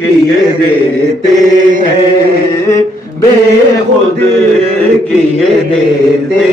کیے دیتے ہیں، بے خود کیے دیتے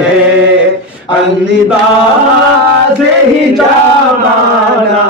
ہیں، انداز ہی جامانا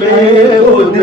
بے خود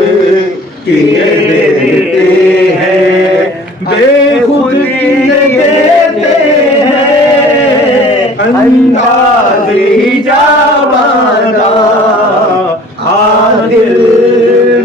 کیے دیتے ہیں، بے خود کیے دیتے ہیں، انداز ہی جامانا دل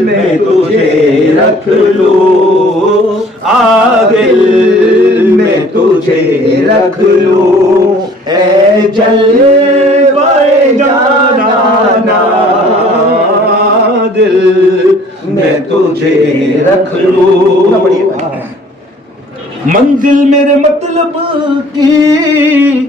میں تجھے رکھ لوں، دل میں تجھے رکھ لوں، اے جلوے جانانا دل میں تجھے رکھ لوں۔ منزل میرے مطلب کی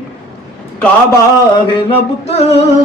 کعبہ ہے نہ بت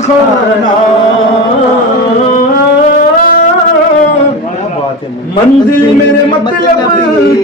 خانہ، منزل میرے مطلب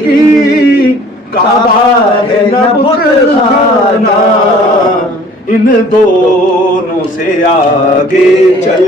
کی کعبہ ہے نہ بت خانہ، ان دونوں سے آگے چل،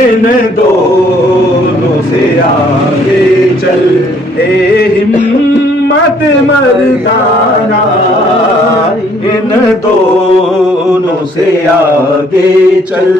ان دونوں سے آگے چل، اے ہمت مردانہ، ان دونوں سے آگے چل،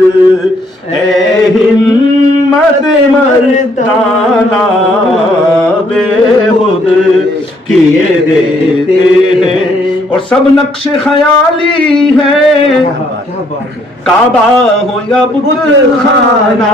اے ہمت مردانہ، بے خود کیے دیتے ہیں، اور سب نقش خیالی ہے، کعبہ ہو یا بت خانہ،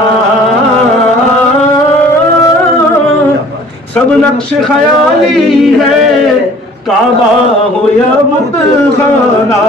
سب نقش خیالی ہے، کعبہ ہو یا بت خانہ،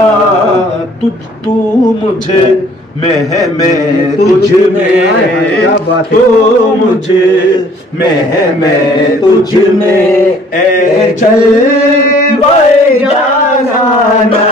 تو مجھے میں ہے میں تجھ میں، تو مجھے میں ہے میں تجھ میں، اے جلوے جانانا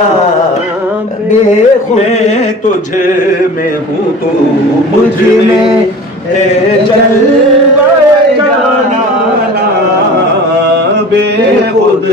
بے خود، میں تجھ میں ہوں تو مجھ میں، اے جلوے جانانا بے خود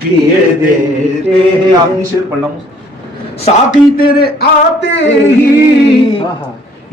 کیے دیتے ہیں۔ آخری شعر پڑھ رہا ہوں۔ ساقی تیرے آتے ہی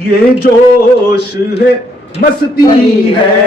یہ جوش ہے مستی ہے،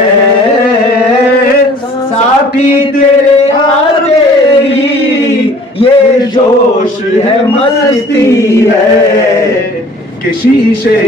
ساقی تیرے آتے ہی یہ جوش ہے مستی ہے، کہ شیشے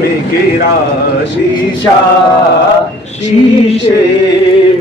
میں گرا شیشہ، شیشے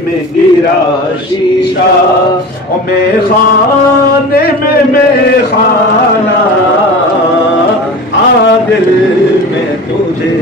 میں گرا شیشہ، اور میں خانے میں خانہ، دل میں تجھے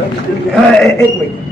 رکھ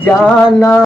جانا۔